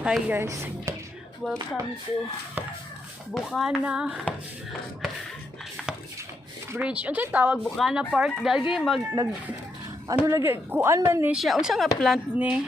Hi guys, welcome to Bukana Bridge. Unsa tawag Bukana Park? Dagi ano lagi kuan man ni siya. Unsa nga plant ni?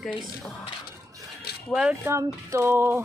Guys, welcome to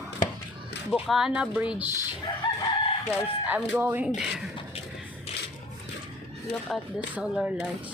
Bukana Bridge. Guys, I'm going there. Look at the solar lights.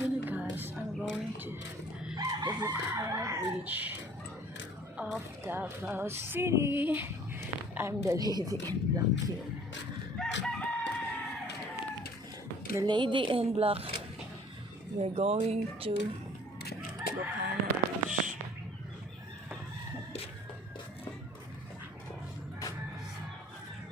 Really guys, I'm going to the Bukana Bridge of Davao City. I'm the lady in black here. The lady in black. We're going to Bukana Bridge.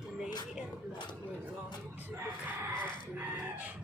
The lady in black. We're going to Bukana Bridge.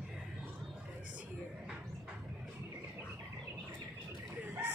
Guys, here. Yes.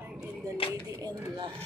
I'm in the lady in black.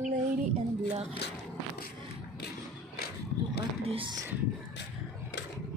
Lady in black. Look at this.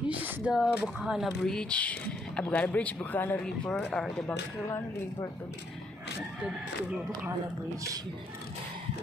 This is the Bukana Bridge. Bukana River, or the Bangkalan River to Bukana Bridge.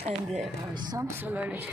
And there are some solar lights.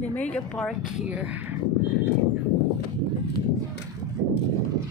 They make a park here.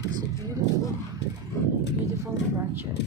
It's a beautiful project.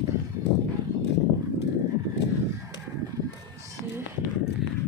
See,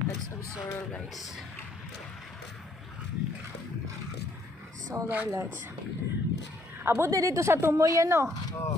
that's some solar lights. Solar lights. Abot din dito sa Tumoy ano? Oo.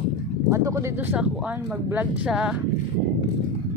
Ato ko dito sa kuan, mag-vlog sa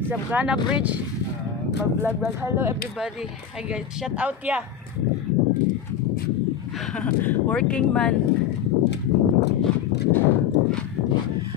Bukana Bridge. Mag-vlog. Hello everybody. Hi guys. Shout out ya. Working man.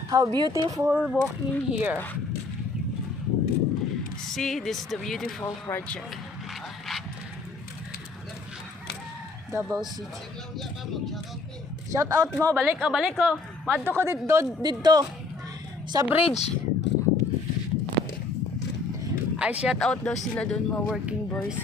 How beautiful walking here. See, this is the beautiful project. Davao City. Shout out mo, balik ko. Madto ko dito sa bridge. I shout out daw sila doon mga working boys.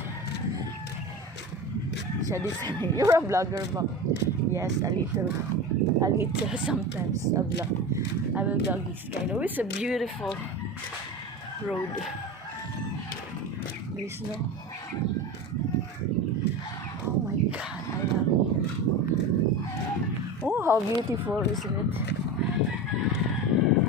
Siya din sa you're a vlogger ba? Yes, a little sometimes a vlog. I will vlog this kind of. It's a beautiful road. There's no. Oh my God, I love it. Oh, how beautiful, isn't it?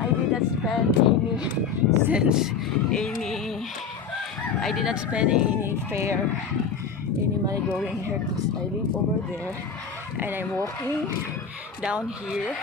I did not spend any fare, any money going here because I live over there and I'm walking down here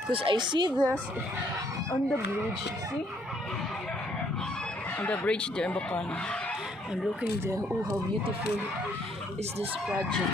because I see this on the bridge. See? On the bridge there in Bukana. I'm looking there. Oh, how beautiful is this project.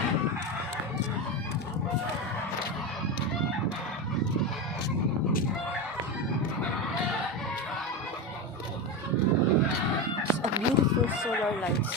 It's a beautiful solar lights.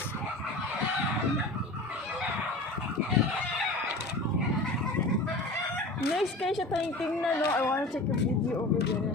Nice kayo siya tayong tingnan, no? I wanna take a video over there.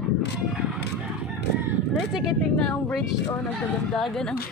Nice kayo tingnan ang bridge, oh, nagdagandagan ang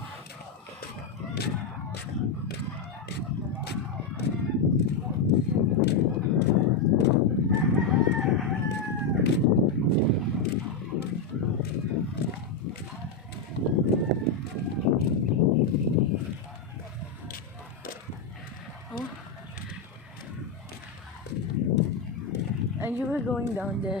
and you were going down there.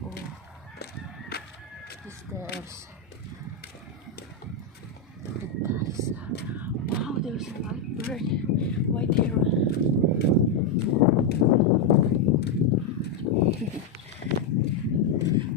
Oh, the stairs. Wow, there's a white bird. White heron.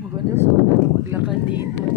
Maganda sa maglakad dito.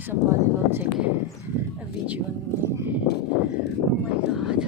Somebody will take a video on me. Oh my God.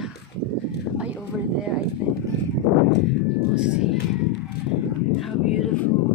Over there, I think. We'll see how beautiful.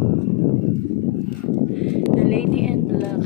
The lady in black.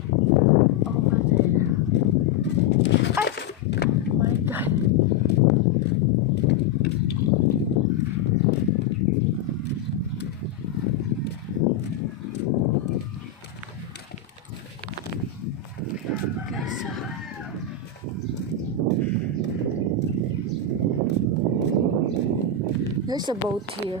There's a boat here.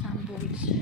Some boats.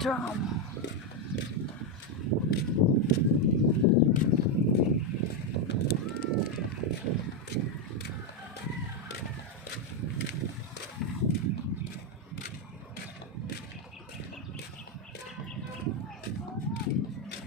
Tram.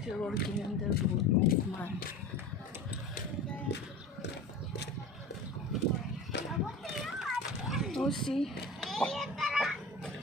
They're working on the boat, man. Oh, see.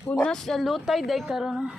Punas sa lutay day karon.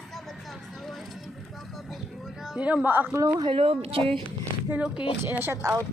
Di na maaklong. Hello, G. Hello, kids. And a shout out.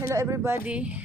Hello, everybody.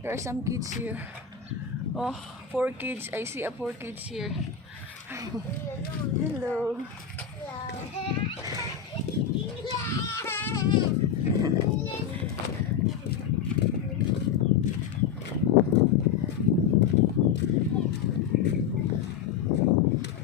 There are some kids here. Oh, 4 kids. I see a 4 kids here. Hello.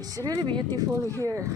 It's really beautiful here.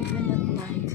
Even at night.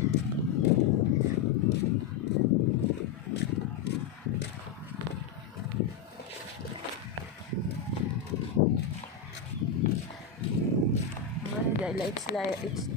Well, the lights like it's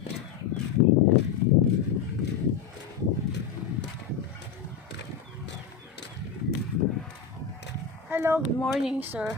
hello, good morning, sir.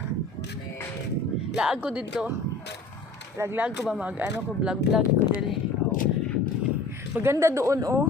Laag ko dito. Lag ko ba ano ko vlog ko dali. Maganda doon oh.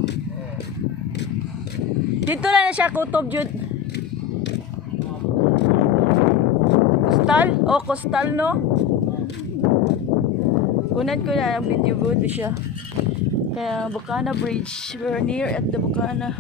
Dito lang na siya kutob jud. Coastal? Oh, coastal no? Kunad ko na ang video good siya. Kaya Bukana Bridge. We're near at the Bukana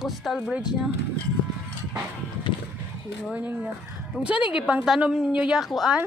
Coastal Bridge na. Good morning na. Kung saan ipang tanom nyo yakuan?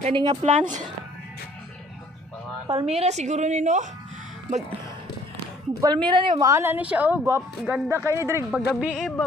Kani nga plants? Palmira siguro nino. Palmira ni maana ni siya oh. Ganda kay ni diri paggabi ba.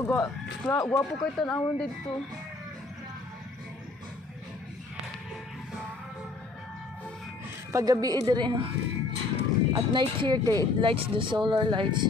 Gwapo kay tan-awon dito. Paggabi diri. At night here kay it lights the solar lights.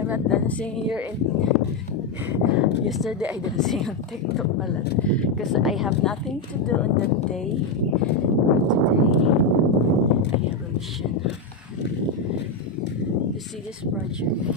I'm not dancing here in yesterday I dancing on TikTok pala because I have nothing to do on that day. Today I have a mission to see this project.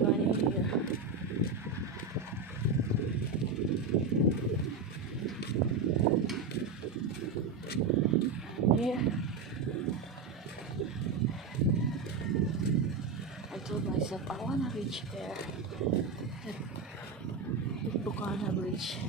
Running here. Here. I told myself I wanna reach there. At Bukana Bridge.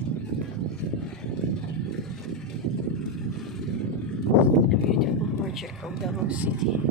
A beautiful project of Davao City.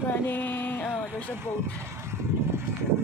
Running, there's a boat.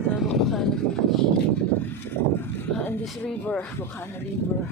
The Bukana Bridge. And this river, Bukana River.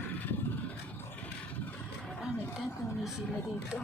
Nagtent naman sila dito.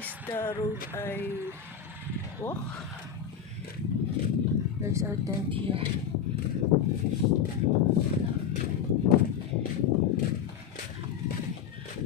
This is the road I walk. There's our tent here.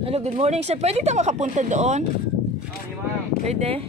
Hello, good morning sir. Pwede tayo makapunta doon? Pwede?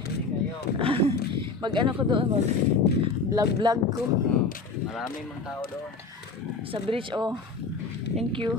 Mag-ano ko doon? Mag-vlog ko. Maraming mga tao doon. Sa bridge, oh. Thank you.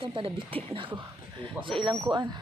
Ito pa nabitik na ako. Sa ilang kuan.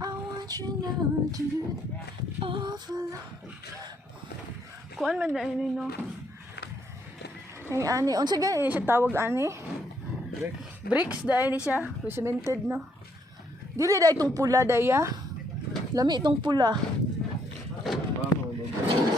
I want you now to overlap. Kuan man na ini no. Ay ani, unsa gani siya tawag ani? Bricks dahil ni siya, cemented no. Dili dai itong pula daya. Lami itong pula.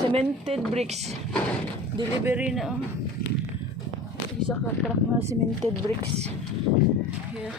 Cemented bricks. Delivery na. Isa ka truck na cemented bricks. Here.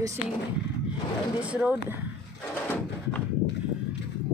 Using on this road.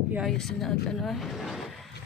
Yes, na ano.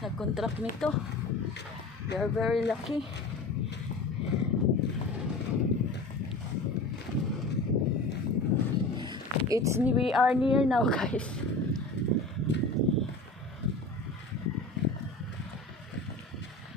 Nag-contract nito. They are very lucky. We are near now, guys.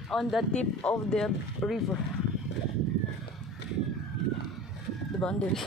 On the tip of the river. The boundary.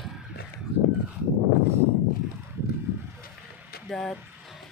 That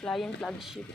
flying flagship.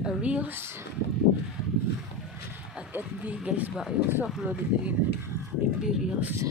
A reels at FB guys ba I also uploaded the FB reels.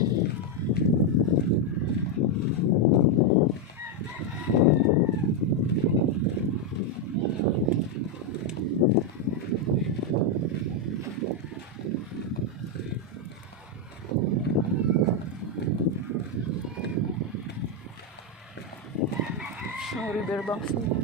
Ang riverbanks nito.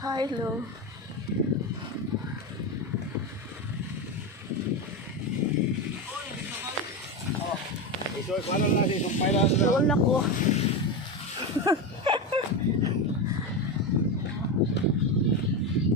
Hi, hello. Doon ako.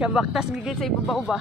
Kabaktas gigit sa ibabaw ba?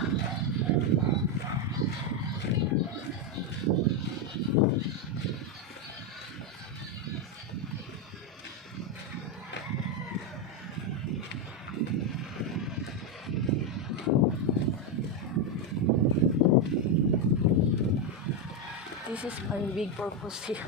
This is my big purpose here.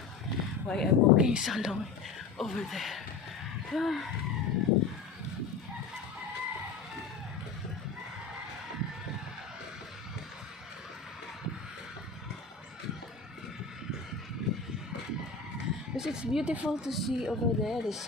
Why I'm walking so long over there. Because it's beautiful to see over there. This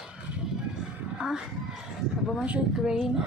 Abamashoy crane.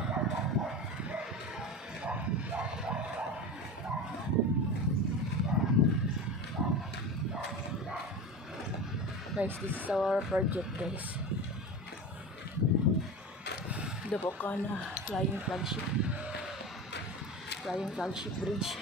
Guys, this is our project, guys. The Bocana Flying Flagship Bridge.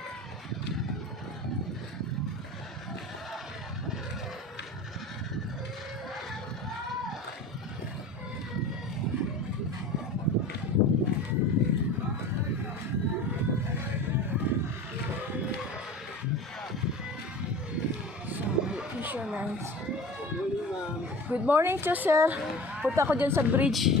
Good morning to sir. Punta ko dyan sa bridge.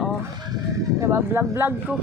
Oh, diba? Vlog ko.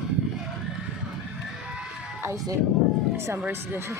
I say, some residential.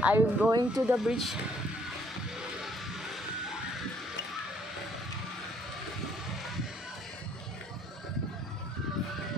I'm going to the bridge.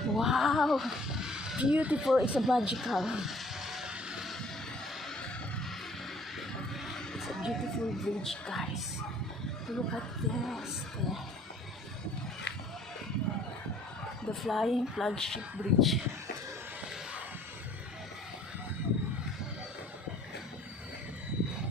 Wow, beautiful. It's a magical. It's a beautiful bridge, guys. Look at this. The flying flagship bridge.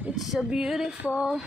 It's so beautiful.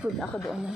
Punta ako doon na.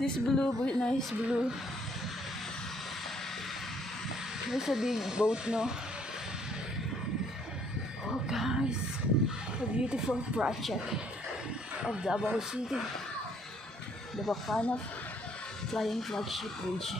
This blue, nice blue. There's a big boat, no? Oh, guys. A beautiful project of Davao City. The Bacana Flying Flagship Bridge.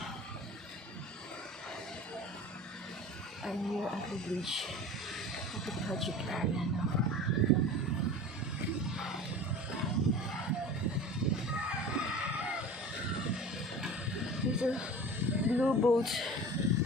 I'm here at the bridge of the project area now. These are blue boats.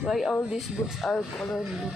Why all these boats are colored blue?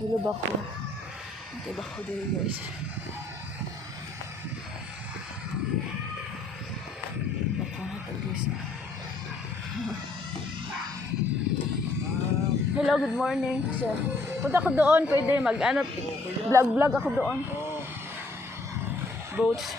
Blue bako. Okay, bako there, guys. Bako na ito, guys. Hello, good morning, sir. Punta ko doon, pwede vlog ako doon. Boats.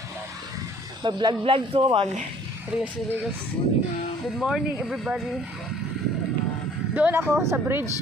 Mag-vlog ko, Rios. Good morning, everybody. Doon ako sa bridge.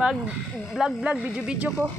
Mag-vlog, video ko.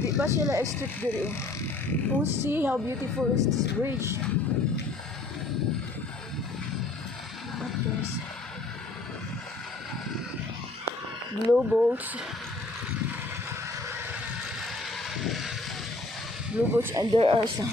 Di ba sila street there? Oh, see how beautiful is this bridge. Look at this. Blue boats. Blue boats, and there are some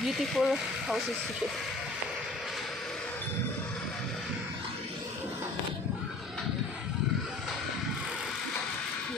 beautiful houses here.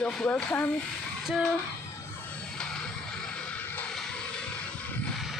Look, welcome to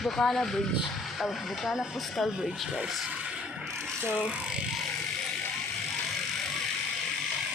Bacana Bridge. Oh, Bacana Coastal Bridge, guys. So,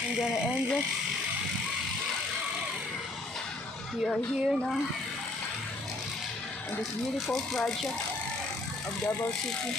I'm gonna end this. We are here now in this beautiful project of Davao City.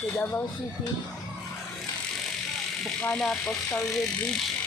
The Davao City Bacana Coastal Bridge.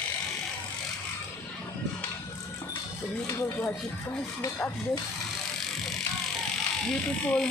It's a beautiful project, guys. Look at this. Beautiful.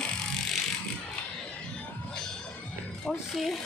Oh, see.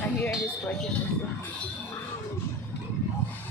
I'm here in this project.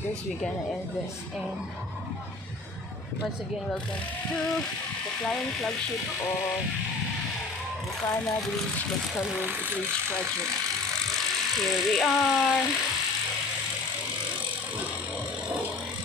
Guys, we're gonna end this, and once again, welcome to the flying flagship of Bacana Bridge, Coastal Bridge project. Here we are.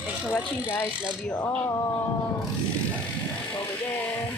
Thanks for watching, guys. Love you all. Over there.